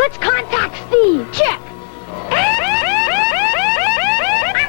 Let's contact Steve. Check.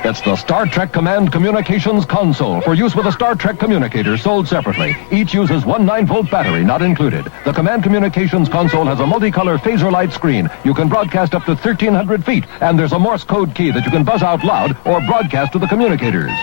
It's the Star Trek Command Communications Console for use with a Star Trek communicator sold separately. Each uses one 9-volt battery, not included. The Command Communications Console has a multicolor phaser light screen. You can broadcast up to 1,300 feet, and there's a Morse code key that you can buzz out loud or broadcast to the communicators.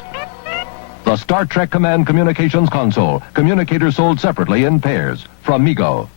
The Star Trek Command Communications Console. Communicators sold separately in pairs. From Mego.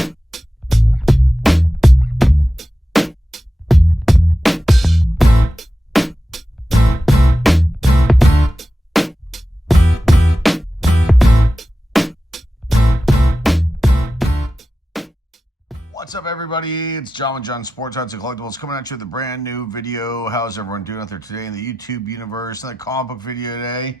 What's up, everybody? It's John with John Sports Arts and Collectibles coming at you with a brand new video. How's everyone doing out there today in the YouTube universe? Another comic book video today.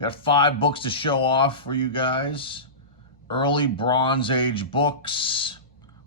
Got 5 books to show off for you guys. Early Bronze Age books.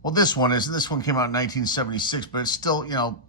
Well, this one isn't. This one came out in 1976, but it's still, you know,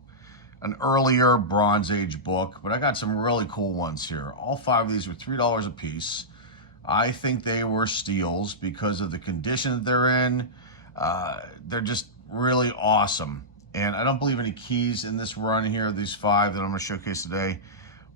an earlier Bronze Age book. But I got some really cool ones here. All 5 of these were $3 a piece. I think they were steals because of the condition that they're in. They're just really awesome. And I don't believe any keys in this run here, these 5 that I'm going to showcase today.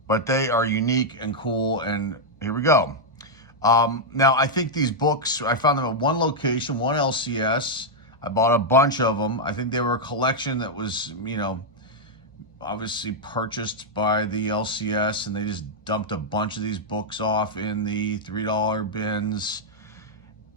But they are unique and cool, and here we go. Now, I think these books, I found them at one location, one LCS. I bought a bunch of them. I think they were a collection that was, you know, obviously purchased by the LCS, and they just dumped a bunch of these books off in the $3 bins.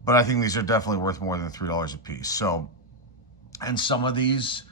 But I think these are definitely worth more than $3 a piece. So, and some of these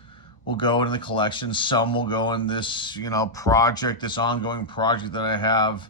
will go into the collection. Some will go in this, you know, project, this ongoing project that I have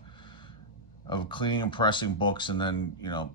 of cleaning and pressing books, and then, you know,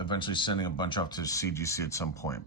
eventually sending a bunch off to CGC at some point.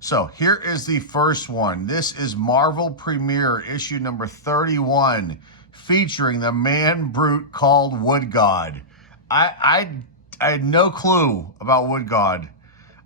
So here is the first one. This is Marvel Premiere issue number 31, featuring the man brute called Wood God. I had no clue about Wood God.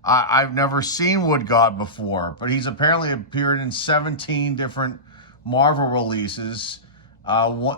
I've never seen Wood God before, but he's apparently appeared in 17 different Marvel releases.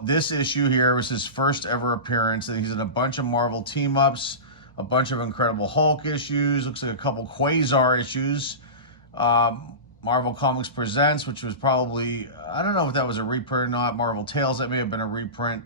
This issue here was his first ever appearance, and he's in a bunch of Marvel team-ups, a bunch of Incredible Hulk issues, looks like a couple Quasar issues. Marvel Comics Presents, which was probably, I don't know if that was a reprint or not. Marvel Tales, that may have been a reprint.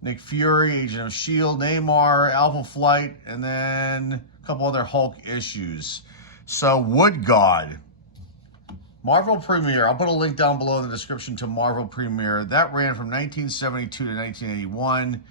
Nick Fury, Agent of S.H.I.E.L.D., Namor, Alpha Flight, and then a couple other Hulk issues. So, Wood God. Marvel Premiere. I'll put a link down below in the description to Marvel Premiere. That ran from 1972 to 1981.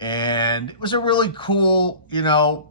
And it was a really cool, you know,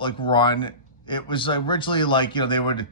like run. It was originally like, you know, they would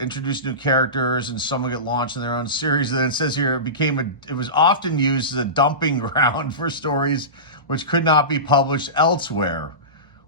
introduce new characters and some would get launched in their own series. And then it says here it was often used as a dumping ground for stories which could not be published elsewhere.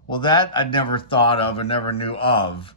Well, that I'd never thought of and never knew of.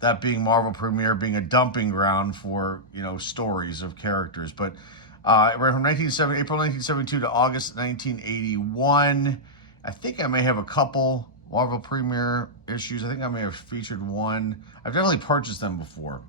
That being Marvel Premiere being a dumping ground for, you know, stories of characters. But it ran from April 1972 to August 1981. I think I may have a couple Marvel Premiere issues. I think I may have featured one. I've definitely purchased them before.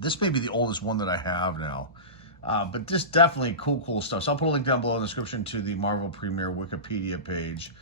This may be the oldest one that I have now. But just definitely cool stuff. So I'll put a link down below in the description to the Marvel Premiere Wikipedia page.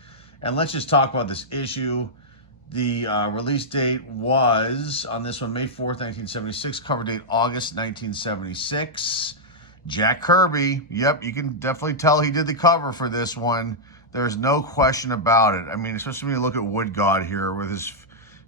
And let's just talk about this issue. The release date was, on this one, May 4th, 1976. Cover date, August 1976. Jack Kirby. Yep, you can definitely tell he did the cover for this one. There's no question about it. I mean, especially when you look at Wood God here with his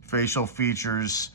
facial features,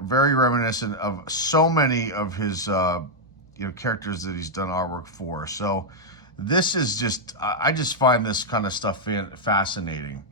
very reminiscent of so many of his you know, characters that he's done artwork for. So this is just, I just find this kind of stuff fascinating.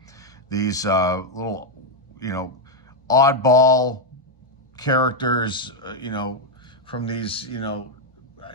These little, you know, oddball characters, you know, from these, you know,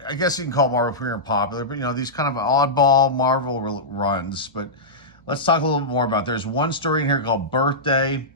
I guess you can call Marvel Premiere popular, but, you know, these kind of oddball Marvel runs. But let's talk a little bit more about it. There's one story in here called Birthday,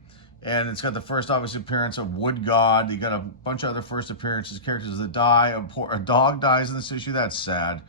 and it's got the first obvious appearance of Wood God. You got a bunch of other first appearances, characters that die. A dog dies in this issue. That's sad.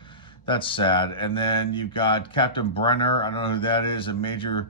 That's sad. And then you've got Captain Brenner. I don't know who that is. And Major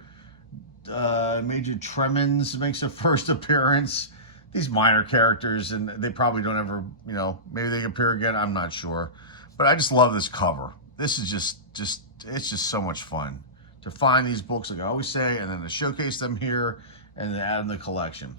Tremens makes a first appearance. These minor characters, and they probably don't ever, you know, maybe they appear again. I'm not sure. But I just love this cover. This is just it's just so much fun to find these books, like I always say, and then to showcase them here and then add in the collection.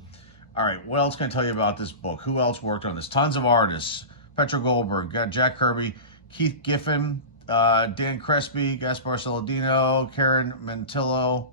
All right, what else can I tell you about this book? Who else worked on this? Tons of artists. Petra Goldberg, got Jack Kirby, Keith Giffen, Dan Crespi, Gaspar Saladino, Karen Montillo,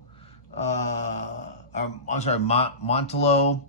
Montello,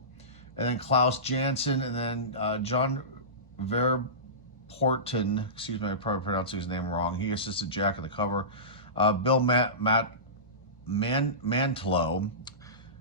and then Klaus Jansen, and then John Verporten. Excuse me, I'm probably pronouncing his name wrong. He assisted Jack on the cover. Bill Mantlo.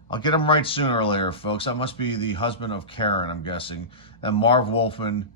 I'll get him right sooner or later, folks. That must be the husband of Karen, I'm guessing. And Marv Wolfman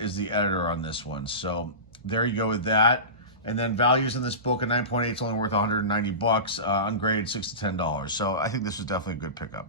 is the editor on this one. So there you go with that. And then values in this book, a 9.8 is only worth $190, ungraded $6 to $10. So I think this was definitely a good pickup.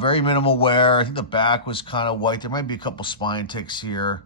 Very minimal wear. I think the back was kind of white. There might be a couple spine ticks here.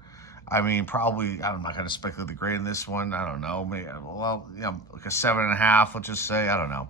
I mean, probably, I'm not going to speculate the grade in this one. I don't know. Maybe, well, you know, like a 7.5, let's just say. I don't know.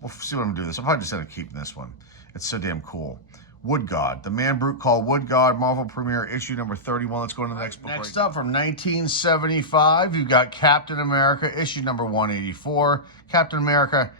We'll see what I'm doing this. I'm probably just end up keeping this one. It's so damn cool. Wood God. The Man Brute called Wood God. Marvel Premiere issue number 31. Let's go into the next book. Next up, from 1975, you've got Captain America, issue number 184. Captain America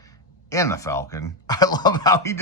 and the Falcon. I love how he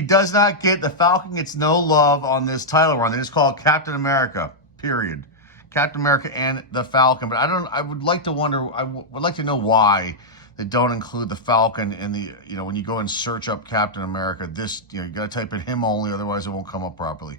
does not get, the Falcon gets no love on this title run. They just call it Captain America, period. Captain America and the Falcon. But I would like to wonder, I would like to know why they don't include the Falcon in the, you know, when you go and search up Captain America, this, you know, you got to type in him only, otherwise it won't come up properly.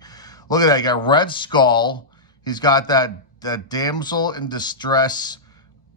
Look at that. You got Red Skull. He's got that damsel in distress.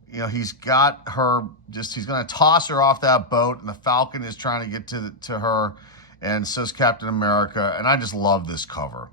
You know, he's got her, he's going to toss her off that boat, and the Falcon is trying to get to her, and so is Captain America. And I just love this cover.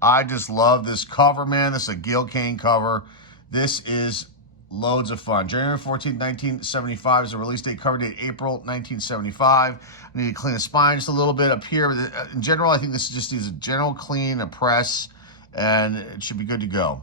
I just love this cover, man. This is a Gil Kane cover. This is loads of fun. January 14th, 1975 is the release date. Cover date, April 1975. I need to clean the spine just a little bit up here. But in general, I think this just needs a general clean, a press, and it should be good to go.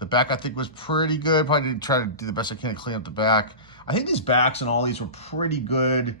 The back, I think, was pretty good. Probably did try to do the best I can to clean up the back. I think these backs and all these were pretty good.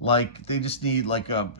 Like, they just need, like, a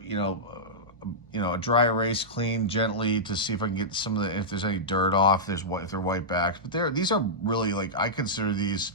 dry erase, clean gently to see if I can get some of the, if there's any dirt off, if they're white backs. But these are really, like, I consider these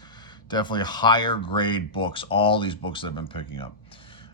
definitely higher grade books, all these books that I've been picking up.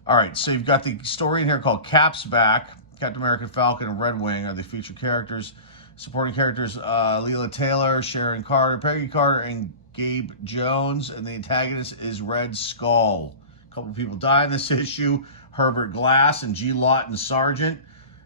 All right, so you've got the story in here called Cap's Back. Captain America, Falcon, and Red Wing are the featured characters. Supporting characters, Leela Taylor, Sharon Carter, Peggy Carter, and Gabe Jones. And the antagonist is Red Skull. A couple people die in this issue. Herbert Glass and G. Lawton Sargent.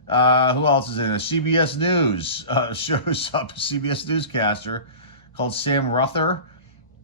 Who else is in it? CBS News shows up, a CBS newscaster called Sam Ruther.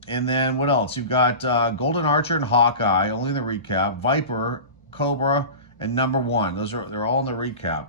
And then what else? You've got Golden Archer and Hawkeye, only in the recap. Viper, Cobra, and Number One. They're all in the recap.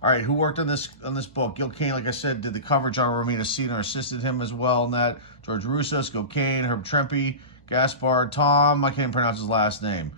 All right, who worked on this book? Gil Kane, like I said, did the cover. John Romita Sr. assisted him as well in that. George Russos, Gil Kane, Herb Trempe, Gaspar Tom, I can't pronounce his last name.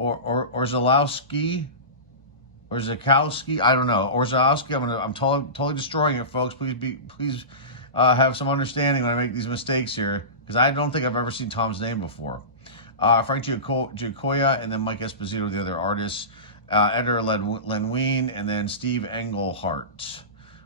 Orzalowski, I don't know. Orzalowski, I'm totally destroying it, folks. Please have some understanding when I make these mistakes here, because I don't think I've ever seen Tom's name before. Frank Giacoya, and then Mike Esposito, the other artists. Editor Len Wein, and then Steve Englehart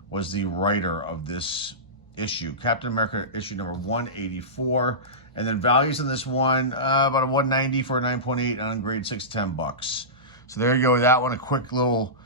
was the writer of this issue. Captain America issue number 184. And then values in this one, about a 190 for a 9.8 on grade $6 to $10. So there you go with that one. A quick little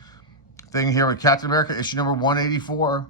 thing here with Captain America issue number 184.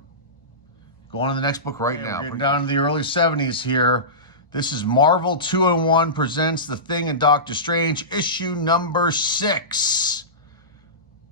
Go on to the next book right now. We're down in the early 70s here. This is Marvel 2-in-1 presents The Thing and Doctor Strange issue number 6.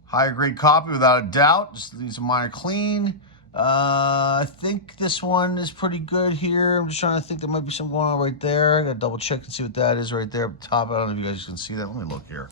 Higher grade copy without a doubt. Just needs a minor clean. I think this one is pretty good here. I'm just trying to think, there might be something going on right there. I gotta double check and see what that is right there up top. I don't know if you guys can see that. Let me look here.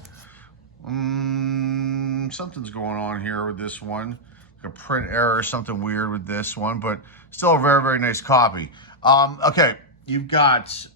Something's going on here with this one. Like a print error or something weird with this one, but still a very, very nice copy. Okay, you've got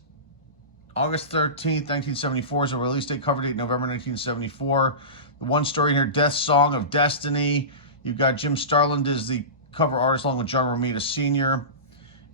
August 13th, 1974 is a release date. Cover date November 1974. The one story in here, Death Song of Destiny. You've got Jim Starlin as the cover artist along with John Romita Sr.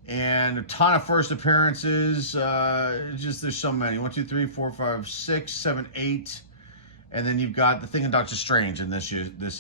And a ton of first appearances. There's so many. 1, 2, 3, 4, 5, 6, 7, 8. And then you've got The Thing and Doctor Strange in this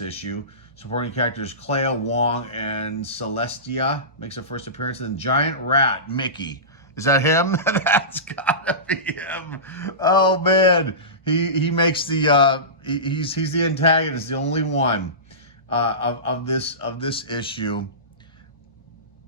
issue. Supporting characters Clea, Wong, and Celestia makes a first appearance. And then Giant Rat, Mickey. Is that him? That's gotta be him. Oh, man. he makes the he's the antagonist, the only one of this issue.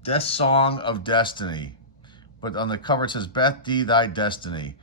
Death Song of Destiny, but on the cover it says Beth D. Thy Destiny.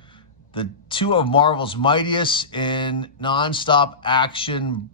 The two of Marvel's mightiest in non-stop action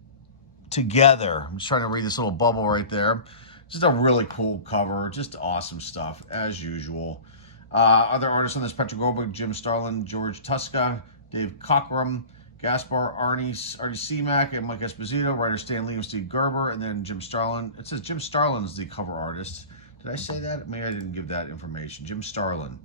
together. I'm just trying to read this little bubble right there. Just a really cool cover, just awesome stuff as usual. Other artists on this: Petra Goldberg, Jim Starlin, George Tuska, Dave Cockrum, Gaspar Arnie Seamack, and Mike Esposito. Writer Stan Lee and Steve Gerber, and then Jim Starlin. It says Jim Starlin's the cover artist. Did I say that? Maybe I didn't give that information. Jim Starlin.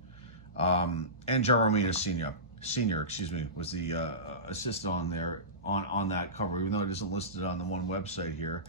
And Joe Romita Senior, was the assistant on there on that cover, even though it isn't listed on the one website here.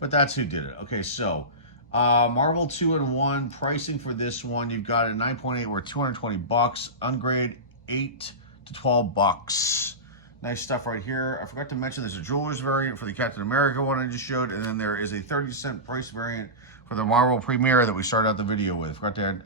But that's who did it. Okay, so Marvel 2-in-1 pricing for this one. You've got a 9.8 or $220. Ungraded $8 to $12. Nice stuff right here. I forgot to mention there's a jeweler's variant for the Captain America one I just showed, and then there is a 30-cent price variant for the Marvel Premiere that we started out the video with. Forgot to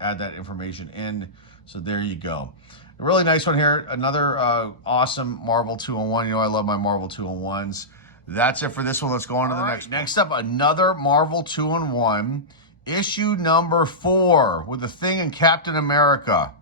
add that information in. So there you go. A really nice one here. Another awesome Marvel 2-in-1. You know I love my Marvel 2-in-1s. That's it for this one. Let's go on to the next. Next up, another Marvel 2-in-1. Issue number 4 with the Thing and Captain America.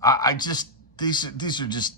I just, these are just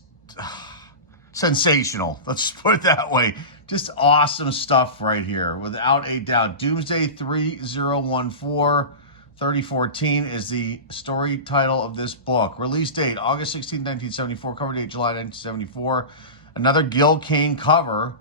sensational. Let's just put it that way. Just awesome stuff right here, without a doubt. Doomsday 3014 3014 is the story title of this book. Release date, August 16, 1974. Cover date, July 1974. Another Gil Kane cover.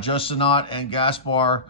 Joe Sinat and Gaspar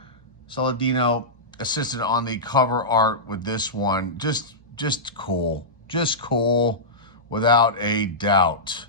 Saladino assisted on the cover art with this one. Just cool. Just cool, without a doubt.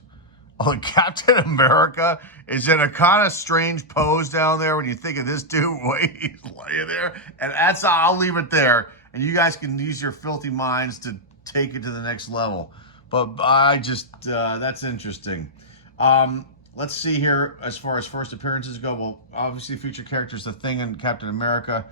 Oh, Captain America is in a kind of strange pose down there when you think of this dude. Wait, he's laying there. And that's, I'll leave it there. And you guys can use your filthy minds to take it to the next level. But I just, that's interesting. Let's see here as far as first appearances go. Well, obviously featured characters, The Thing and Captain America.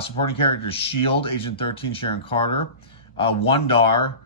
Supporting characters, S.H.I.E.L.D., Agent 13, Sharon Carter. Wondar.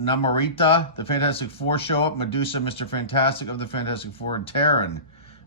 Namorita, the Fantastic Four show up. Medusa, Mr. Fantastic of the Fantastic Four, and Taran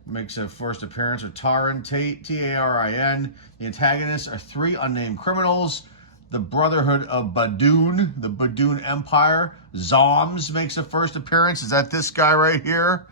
makes a first appearance. Or Taran, T-A-R-I-N. The antagonists are 3 unnamed criminals. The Brotherhood of Badoon, the Badoon Empire. Zoms makes a first appearance. Is that this guy right here?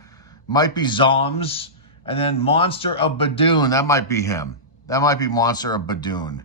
Might be Zoms. And then Monster of Badoon, that might be him. That might be Monster of Badoon.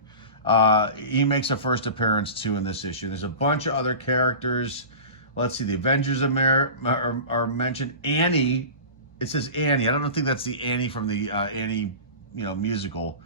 He makes a first appearance too in this issue. There's a bunch of other characters. Let's see, the Avengers are mentioned. Annie, it says Annie. I don't think that's the Annie from the Annie, musical.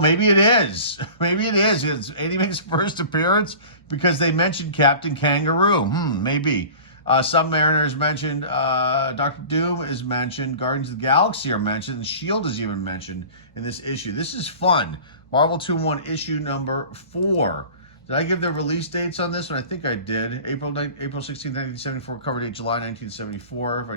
Maybe it is. Maybe it is. Annie makes first appearance because they mentioned Captain Kangaroo. Maybe. Submariner is mentioned. Doctor Doom is mentioned. Guardians of the Galaxy are mentioned. S.H.I.E.L.D. is even mentioned in this issue. This is fun. Marvel 2-in-1 issue number 4. Did I give the release dates on this one? I think I did. April 16, 1974, cover date July 1974. If I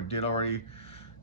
did already,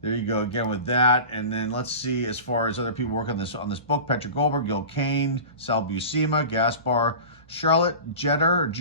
there you go again with that. And then let's see as far as other people working on this book. Petra Goldberg, Gil Kane, Sal Buscema, Gaspar, Charlotte Jeter,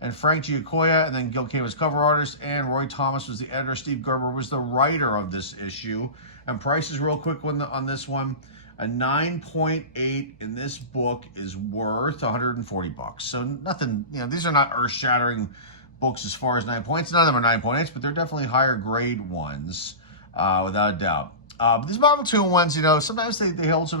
and Frank Giacoya. And then Gil Kane was cover artist, and Roy Thomas was the editor. Steve Gerber was the writer of this issue. And prices real quick on this one. A 9.8 in this book is worth $140. So nothing, these are not earth-shattering books as far as 9 points. None of them are 9.8s, but they're definitely higher grade ones, without a doubt. But these Marvel 2-in-1s, sometimes they hold some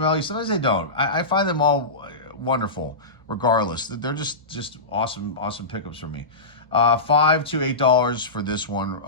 value, sometimes they don't. I find them all wonderful, regardless. They're just awesome pickups for me. $5 to $8 for this one,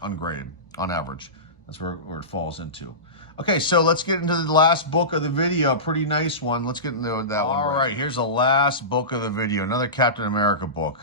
ungraded, on average. That's where it falls into. Okay, so let's get into the last book of the video. Pretty nice one. Let's get into that one. All right, here's the last book of the video. Another Captain America book.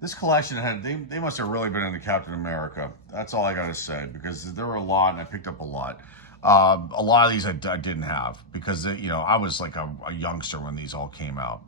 This collection they must have really been into Captain America. That's all I got to say, because there were a lot, and I picked up a lot. A lot of these I didn't have because, I was like a youngster when these all came out.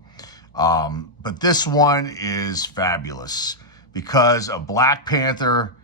But this one is fabulous because of Black Panther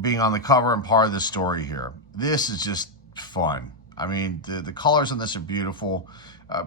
being on the cover and part of the story here. This is just fun. I mean, the colors on this are beautiful.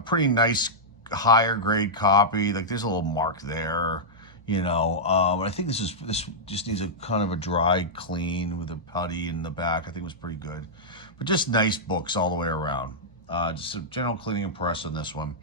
Pretty nice higher grade copy. Like there's a little mark there. But I think this just needs a kind of a dry clean with a putty in the back. I think it was pretty good, but just nice books all the way around. Just a general cleaning and press on this one.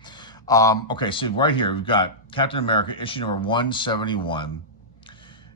Okay, so right here we've got Captain America issue number 171.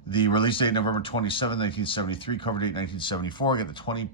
The release date November 27, 1973, cover date 1974. I get the 20%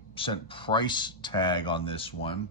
price tag on this one.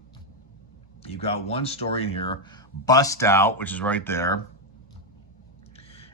You've got one story in here, Bust Out, which is right there.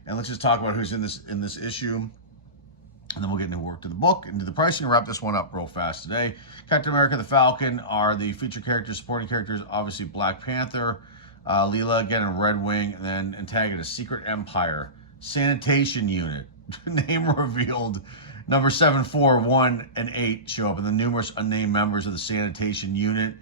And let's just talk about who's in this issue. And then we'll get into work to the book and do the pricing and wrap this one up real fast today. Captain America, the Falcon are the featured characters, supporting characters, obviously Black Panther, Leela again, and Red Wing, and then antagonist, Secret Empire, Sanitation Unit. Name revealed. Number 7, 4, 1, and 8 show up, and the numerous unnamed members of the Sanitation Unit.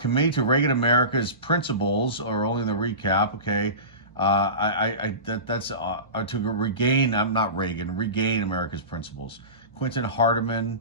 Committee to Reagan America's Principles, or only in the recap, okay. That's to regain, I'm not Reagan, regain America's Principles. Quentin Hardeman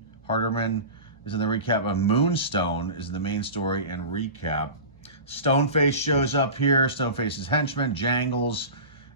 is in the recap. Moonstone is the main story and recap. Stoneface shows up here. Stoneface's henchmen, Jangles,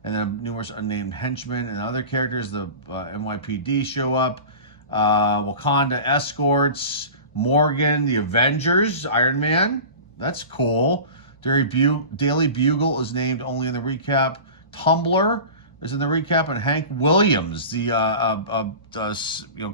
and then numerous unnamed henchmen and other characters. The NYPD show up. Wakanda escorts. Morgan, the Avengers, Iron Man. That's cool. Daily Bugle is named only in the recap. Tumblr is in the recap, and Hank Williams, the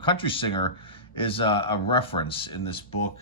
country singer, is a reference in this book.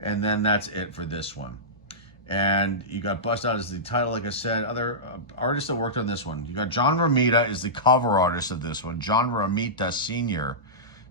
And then that's it for this one. And you got Bust Out as the title, like I said. Other artists that worked on this one. You got John Romita is the cover artist of this one. John Romita Sr.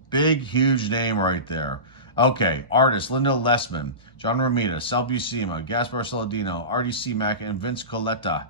Big, huge name right there. Okay, artists, Linda Lessman, John Romita, Sal Buscema, Gaspar Saladino, Artie C. Mack, and Vince Coletta.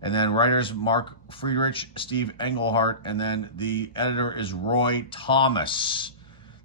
And then writers, Mark Friedrich, Steve Englehart, and then the editor is Roy Thomas.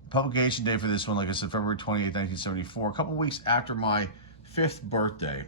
The publication date for this one, like I said, February 28, 1974, a couple weeks after my 5th birthday.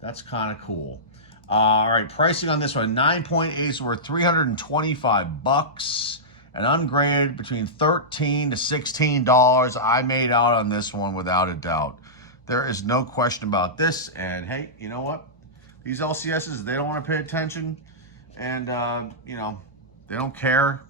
That's kind of cool. All right, pricing on this one, 9.8, so we're $325. And ungraded between $13 to $16. I made out on this one without a doubt. There is no question about this. And hey, you know what? These LCSs, they don't want to pay attention, and they don't care,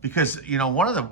because one of the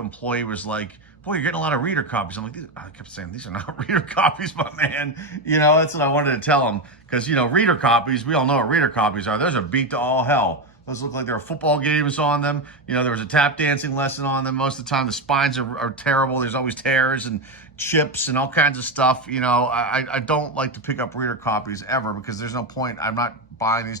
employee was like, "Boy, you're getting a lot of reader copies." I'm like, I kept saying, "These are not reader copies, but man," that's what I wanted to tell him, because reader copies, we all know what reader copies are. Those are beat to all hell. Those look like there are football games on them. There was a tap dancing lesson on them. Most of the time, the spines are terrible. There's always tears and chips and all kinds of stuff. I don't like to pick up reader copies ever, because there's no point. I'm not buying these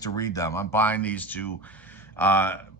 to read them. I'm buying these to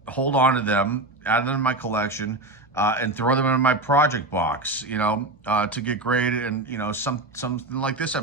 hold on to them, add them to my collection, and throw them in my project box, to get graded. And, something like this,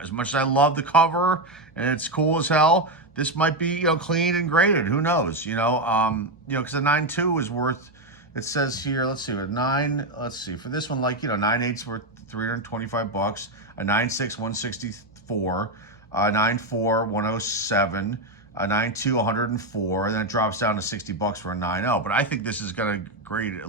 as much as I love the cover and it's cool as hell, this might be, cleaned and graded. Who knows, because the 9.2 is worth, it says here, let's see, for this one, 9.8's worth $325, a 9.6, $164, a 9.4, $107, a 9.2, $104, and then it drops down to $60 for a 9.0. But I think this is going to grade at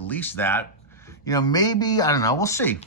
least that. Maybe, I don't know. We'll see.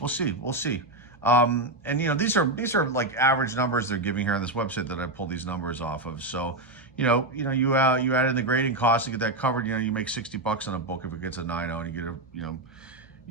And these are like average numbers they're giving here on this website that I pulled these numbers off of. So, you add in the grading cost to get that covered. You make $60 on a book if it gets a 9.0, and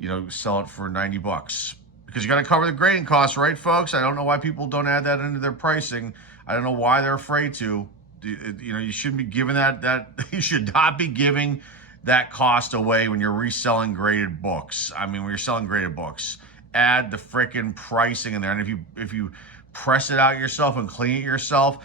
you get sell it for $90, because you got to cover the grading costs, right, folks? I don't know why people don't add that into their pricing. I don't know why they're afraid to. You shouldn't be giving that you should not be giving that cost away when you're reselling graded books. I mean, when you're selling graded books, add the frickin' pricing in there. And if you press it out yourself and clean it yourself,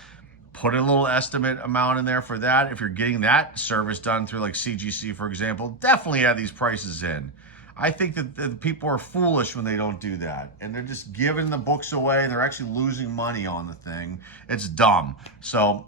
put a little estimate amount in there for that. If you're getting that service done through like CGC, for example, definitely add these prices in. I think that the people are foolish when they don't do that, and they're just giving the books away. They're actually losing money on the thing. It's dumb. So,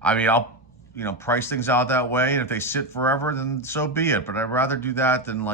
I'll, price things out that way, and if they sit forever, then so be it. But I'd rather do that than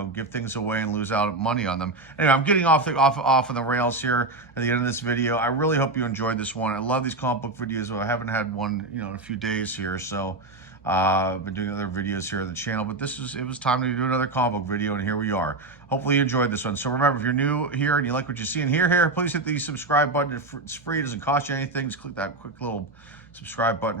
give things away and lose out money on them. Anyway, I'm getting off on the rails here at the end of this video. I really hope you enjoyed this one. I love these comic book videos. I haven't had one, in a few days here, so I've been doing other videos here on the channel, but it was time to do another comic book video, and here we are. Hopefully you enjoyed this one. So remember, if you're new here and you like what you see and hear here, please hit the subscribe button. It's free. It doesn't cost you anything. Just click that quick little subscribe button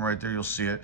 right there. You'll see it.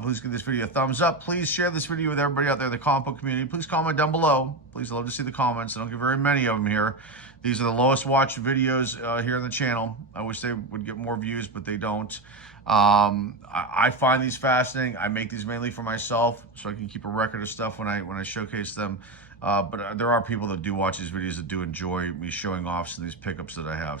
Please give this video a thumbs up. Please share this video with everybody out there in the comic book community. Please comment down below. Please, love to see the comments. I don't get very many of them here. These are the lowest watched videos here on the channel. I wish they would get more views, but they don't. I find these fascinating. I make these mainly for myself, so I can keep a record of stuff when I showcase them. But there are people that do watch these videos that do enjoy me showing off some of these pickups that I have.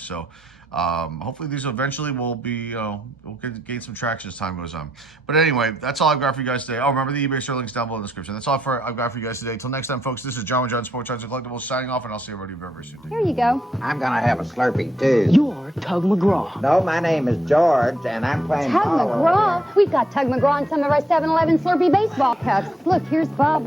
So hopefully these eventually will be, we'll gain some traction as time goes on. But anyway, that's all I've got for you guys today. Oh, remember the eBay store links down below in the description. That's all I've got for you guys today. Until next time, folks, this is John with John Sports Cards and Collectibles signing off, and I'll see everybody very soon. Here you go. I'm gonna have a Slurpee too. You're Tug McGraw. No, my name is George, and I'm playing Tug ball McGraw. over We've got Tug McGraw in some of our 7-Eleven Slurpee baseball cups. Look, here's Bob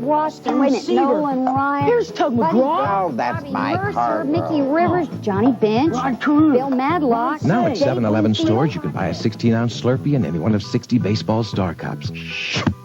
Washington. Wait a minute, Seaver. Nolan Ryan. Here's Tug Buddy McGraw. Oh, that's Bobby my Mercer, car, Mickey girl. Rivers, Johnny Bench, Rod Carew. Bill Madlock. Now at Dave 7-Eleven Winfield. stores, you can buy a 16-ounce Slurpee and any one of 60 baseball star cups.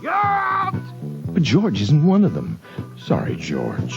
But George isn't one of them. Sorry, George.